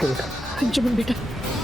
के बेटा। अंजुमन बेटा,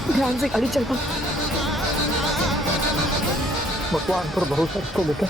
ध्यान से गाड़ी चलवा। भगवान पर भरोसा रखो बेटा,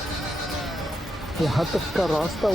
यहाँ तक का रास्ता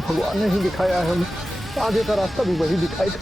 भगवान ने ही दिखाया है हमें, आगे का रास्ता भी वही दिखाएगा।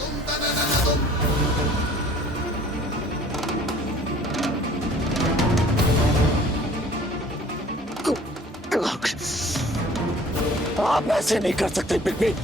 आप ऐसे नहीं कर सकते बिग,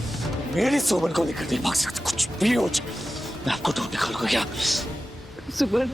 मेरी सुमन को लेकर नहीं भाग सकते, कुछ भी हो जाए मैं आपको ढूंढ निकालूंगा। क्या सुमन,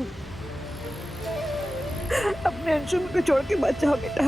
अपने अंशुमन को छोड़ के मत जाओ बेटा,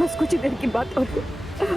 बस कुछ ही देर की बात और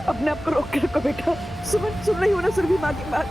अपने आप को रोक के रखो बेटा। सुमन, सुन रही हो ना सुरभि माँ की बात,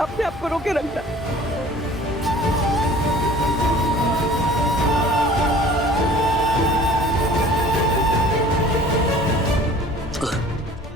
अपने आप को रोके रखना।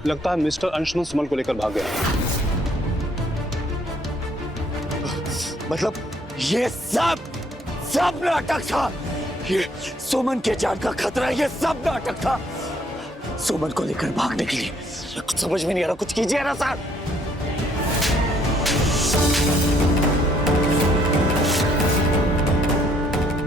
लगता है मिस्टर अंशुमन सुमन को लेकर भाग गया। मतलब ये सब नाटक था, ये सुमन के जान का खतरा, ये सब नाटक था सुमन को लेकर भागने के लिए। कुछ समझ में नहीं आ रहा, कुछ कीजिए ना सर।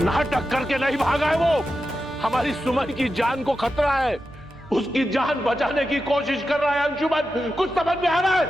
नाटक करके नहीं भागा है वो, हमारी सुमन की जान को खतरा है, उसकी जान बचाने की कोशिश कर रहा है अंशुमन, कुछ समझ में आ रहा है?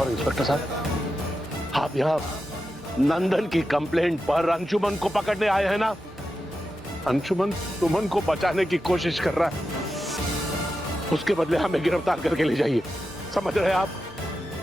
और इंस्पेक्टर साहब, आप यहाँ नंदन की कंप्लेंट पर अंशुमन को पकड़ने आए हैं ना? अंशुमन सुमन को बचाने की कोशिश कर रहा है, उसके बदले हमें गिरफ्तार करके ले जाइए। समझ रहे हैं आप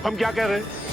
हम क्या कह रहे हैं?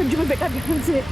अंजुमन बेटा, ध्यान से।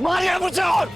मारिए मुझे और,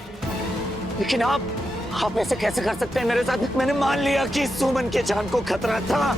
लेकिन आप ऐसे कैसे कर सकते हैं मेरे साथ? मैंने मान लिया कि सुमन के जान को खतरा था,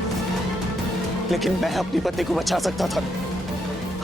लेकिन मैं अपनी पत्नी को बचा सकता था।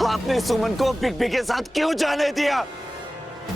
आपने सुमन को बिग के साथ क्यों जाने दिया?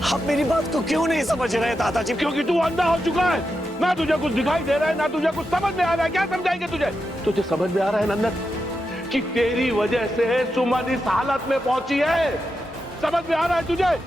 आप मेरी बात को क्यों नहीं समझ रहे दादाजी? क्योंकि तू अंधा हो चुका है, ना तुझे कुछ दिखाई दे रहा है, ना तुझे कुछ समझ में आ रहा है। क्या समझाएंगे तुझे? तुझे समझ में आ रहा है नंदन कि तेरी वजह से सुमन इस हालत में पहुंची है? समझ में आ रहा है तुझे?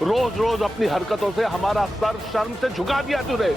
रोज रोज अपनी हरकतों से हमारा सर शर्म से झुका दिया तूने।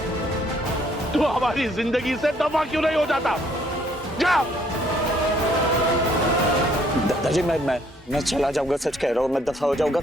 तू हमारी जिंदगी से दफा क्यों नहीं हो जाता? जा। दादाजी मैं चला जाऊंगा, सच कह रहा हूँ, मैं दफा हो जाऊंगा।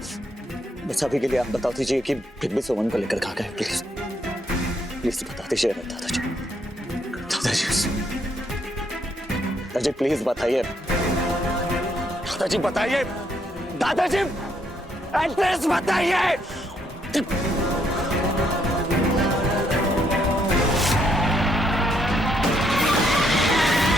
बस अभी के लिए आप बता दीजिए कि बिग बी सुमन को लेकर कहाँ गए, प्लीज प्लीज बता दीजिए दादाजी। दादाजी प्लीज बताइए, दादाजी बताइए, दादाजी एड्रेस बताइए।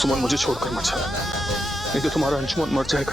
सुमन, मुझे छोड़कर मत जाना, नहीं तो तुम्हारा अंशुमन मर जाएगा।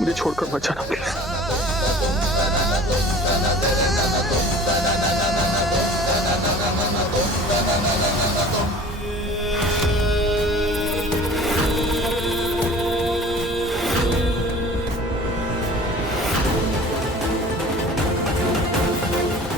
मुझे छोड़कर मत जाना प्लीज।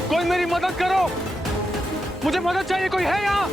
कोई मेरी मदद करो, मुझे मदद चाहिए, कोई है यहाँ?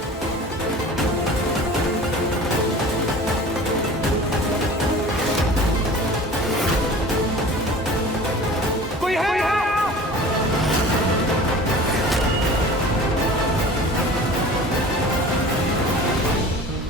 कोई है यहाँ?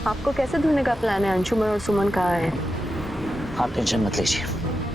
आपको कैसे ढूंढने का प्लान है? अंशुमन और सुमन कहाँ है? आप टेंशन मत लीजिए,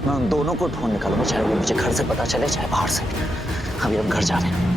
मैं उन दोनों को ढूंढ निकालूंगा, चाहे वो मुझे घर से पता चले चाहे बाहर से। अभी हम घर जा रहे हैं,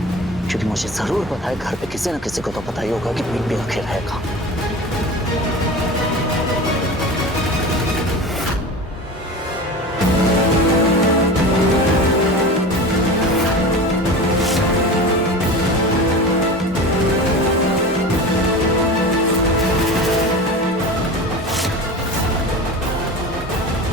क्योंकि मुझे जरूर पता है घर पे किसी न किसी को तो पता ही होगा कि बीबी आखिर है कहाँ।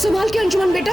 संभाल के अंशुमन बेटा।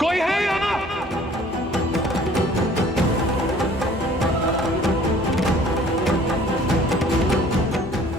कोई है यहाँ?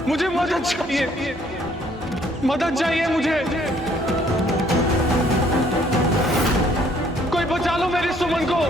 मुझे मदद चाहिए, मदद चाहिए मुझे। कोई बचा लो मेरी सुमन को,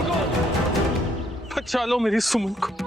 बचा लो मेरी सुमन को।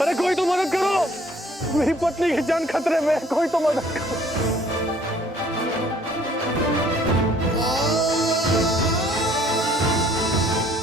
अरे कोई तो मदद करो, मेरी पत्नी की जान खतरे में है, कोई तो मदद करो।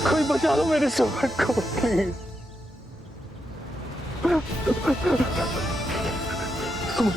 कोई बचा लो मेरे सुमन को प्लीज। सुमन,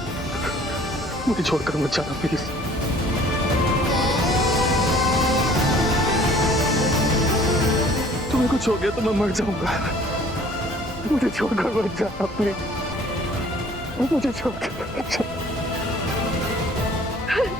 मुझे छोड़कर मत जाना प्लीज। तुम्हें कुछ हो गया तो मैं मर जाऊंगा, मुझे छोड़कर मत जाना प्लीज, मुझे छोड़कर मत जाना।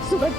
सुमन,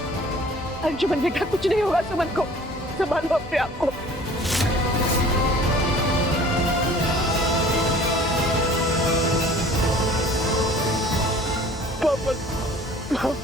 अंशुमन बेटा कुछ नहीं होगा, सुमन को संभालो अपने आप को।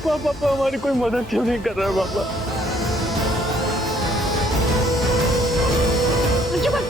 पापा हमारी कोई मदद क्यों नहीं कर रहा है पापा? अंशुमन,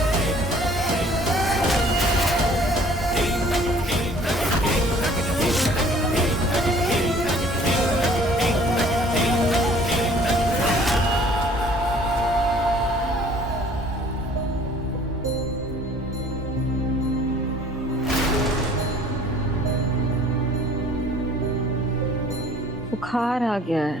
बुखार आ गया है,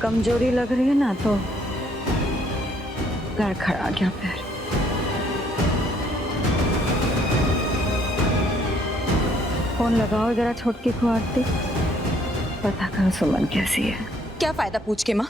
कमजोरी लग रही है ना, तो लड़खड़ा गया पैर। फोन लगाओ जरा छोटकी को, आरती पता करो सुमन कैसी है। क्या फायदा पूछ के माँ?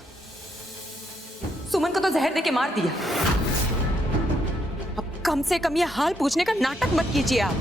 सुमन को तो जहर देके मार दिया। अब कम से कम ये हाल पूछने का नाटक मत कीजिए आप।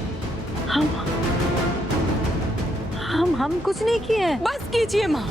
हम कुछ नहीं किए। बस कीजिए माँ।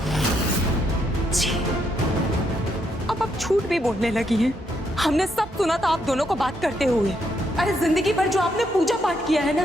अब आप झूठ भी बोलने लगी हैं। हमने सब सुना था आप दोनों को बात करते हुए। अरे जिंदगी भर जो आपने पूजा पाठ किया है ना,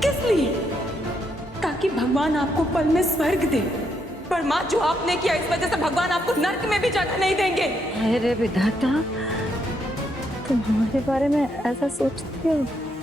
किस लिए? ताकि भगवान आपको पल में स्वर्ग दे। पर माँ जो आपने किया, इस वजह से भगवान आपको नर्क में भी जगह नहीं देंगे। अरे विधाता, तुम हमारे बारे में ऐसा सोचती हो?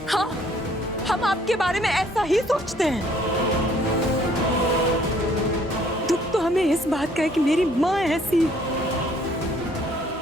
हाँ, हम आपके बारे में ऐसा ही सोचते हैं। तो हमें इस बात का है कि मेरी माँ ऐसी है।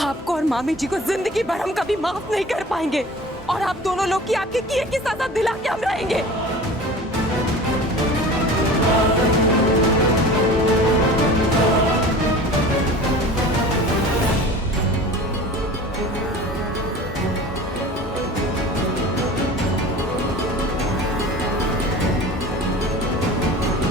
आपको और मामी जी को जिंदगी भर हम कभी माफ नहीं कर पाएंगे और आप दोनों लोग की आपके किए की सजा दिला के हम रहेंगे।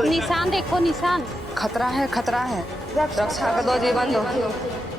निशान देखो, निशान। खतरा है, खतरा है। रक्षा करो जीवन दो,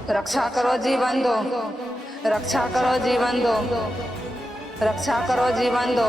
रक्षा करो जीवन दो, रक्षा करो जीवन दो, रक्षा करो जीवन दो।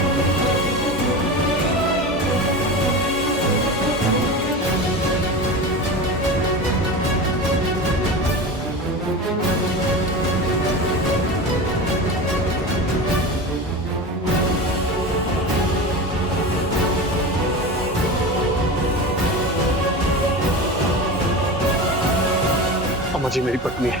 अम्मा जी मेरी पत्नी है,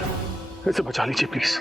इसे बचा लीजिए प्लीज,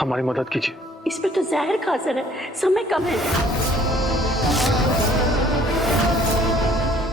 हमारी मदद कीजिए। इसमें तो जहर का असर है, समय कम है।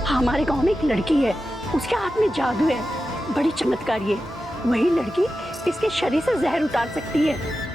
हमारे गांव में एक लड़की है, उसके हाथ में जादू है, बड़ी चमत्कारी है। वही लड़की इसके शरीर से जहर उतार सकती है।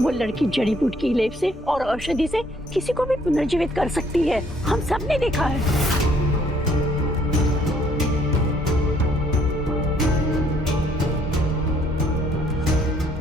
वो लड़की जड़ी बूटी की लेप से और औषधि से किसी को भी पुनर्जीवित कर सकती है। हम सब ने देखा है।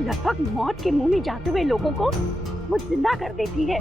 लगभग मौत के मुंह में जाते हुए लोगों को वो जिंदा कर देती है।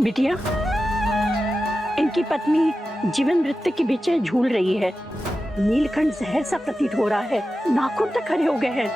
बिटिया, इनकी पत्नी जीवन मृत्यु के बीच झूल रही है। नीलकंठ जहर सा प्रतीत हो रहा है, नाखून तक खड़े हो गए हैं।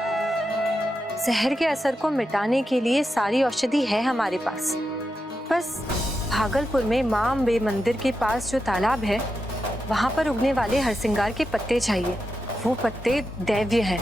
जहर के असर को मिटाने के लिए सारी औषधि है हमारे पास। बस भागलपुर में मां अम्बे मंदिर के पास जो तालाब है, वहां पर उगने वाले हरसिंगार के पत्ते चाहिए। वो पत्ते दैव्य हैं,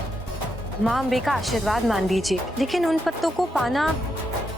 मां अम्बे का आशीर्वाद मान लीजिए। लेकिन उन पत्तों को पाना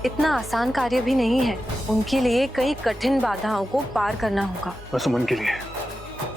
इतना आसान कार्य भी नहीं है। उनके लिए कई कठिन बाधाओं को पार करना होगा। मैं सुमन के लिए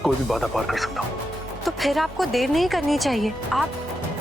कोई भी बाधा पार कर सकता हूँ। तो फिर आपको देर नहीं करनी चाहिए। आप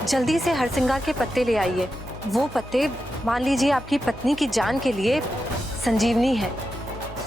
जल्दी से हरसिंगार के पत्ते ले आइए। वो पत्ते मान लीजिए आपकी पत्नी की जान के लिए संजीवनी है।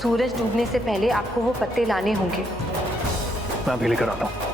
सूरज डूबने से पहले आपको वो पत्ते लाने होंगे। मैं अभी लेकर आता हूँ।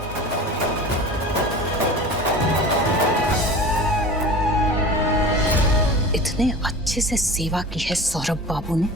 इतने अच्छे से सेवा की है सौरभ बाबू ने,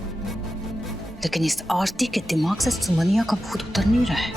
लेकिन इस आरती के दिमाग से सुमनिया का भूत उतर नहीं रहा है।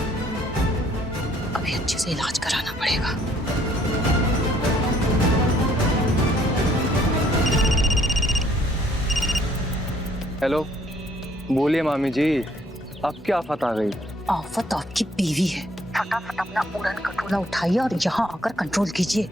अभी अच्छे से इलाज कराना पड़ेगा। हेलो, बोलिए मामी जी, अब क्या आफत आ गई? आफत आपकी बीवी है। फटाफट अपना उड़न खटोला उठाइए और यहाँ आकर कंट्रोल कीजिए।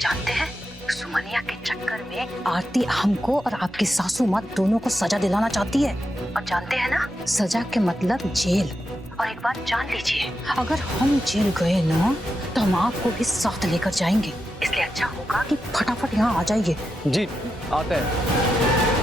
जानते हैं, सुमनिया के चक्कर में आरती हमको और आपकी सासू माँ दोनों को सजा दिलाना चाहती है। और जानते हैं ना, सजा के मतलब जेल। और एक बात जान लीजिए, अगर हम जेल गए ना तो हम आपको भी साथ लेकर जाएंगे। इसलिए अच्छा होगा कि फटाफट यहाँ आ जाइए। जी आते हैं।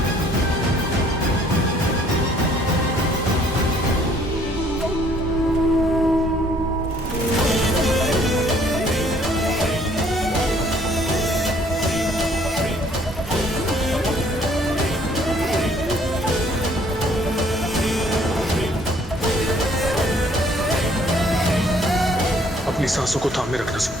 अपनी सांसों को थामे रखना सुमन,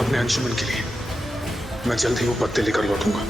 अपने अंशुमन के लिए। मैं जल्द ही वो पत्ते लेकर लौटूंगा।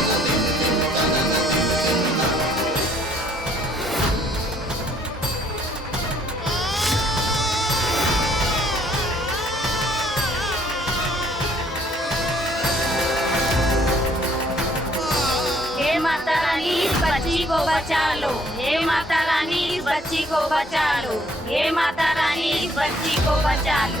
बच्ची को बचा लो, हे माता रानी इस बच्ची को बचा लो, हे माता रानी इस बच्ची को बचा लो,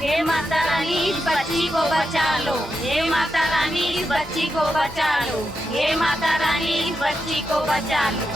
हे माता रानी इस बच्ची को बचा लो, हे माता रानी इस बच्ची को बचा लो, हे माता रानी इस बच्ची को बचा लो।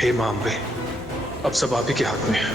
हे मां अम्बे, अब सब आप ही के हाथ में है।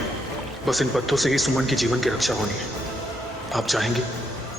बस इन पत्तों से ही सुमन की जीवन की रक्षा होनी है। आप चाहेंगे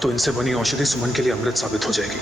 तो इनसे बनी औषधि सुमन के लिए अमृत साबित हो जाएगी।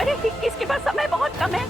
अरे इसके पास समय बहुत कम है।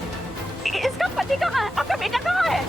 इसका पति कहाँ है? आपका बेटा कहाँ है?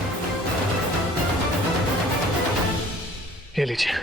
ये लीजिए,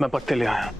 मैं पत्ते ले आया।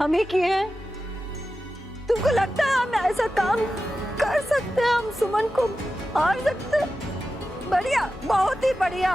हम ही किए हैं? तुमको लगता है हम ऐसा काम कर सकते हैं? हम सुमन को मार सकते हैं? बढ़िया, बहुत ही बढ़िया।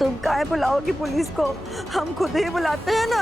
तुम काहे बुलाओगी पुलिस को? हम खुद ही बुलाते हैं ना।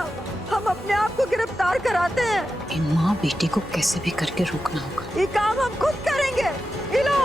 हम अपने आप को गिरफ्तार कराते हैं। माँ बेटे को कैसे भी करके रोकना होगा। ये काम हम खुद करेंगे। ये लो।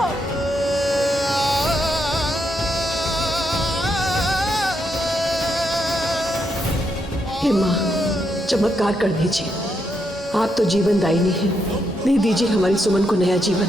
हे माँ, चमत्कार कर दीजिए। आप तो जीवन दायिनी हैं, दे दीजिए हमारी सुमन को नया जीवन।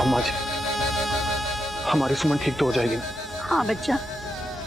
अम्मा जी, हमारी सुमन ठीक तो हो जाएगी ना? हाँ बच्चा,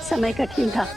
समय कठिन था,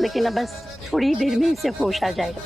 लेकिन अब बस थोड़ी देर में इसे होश आ जाएगा।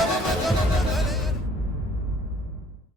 Gare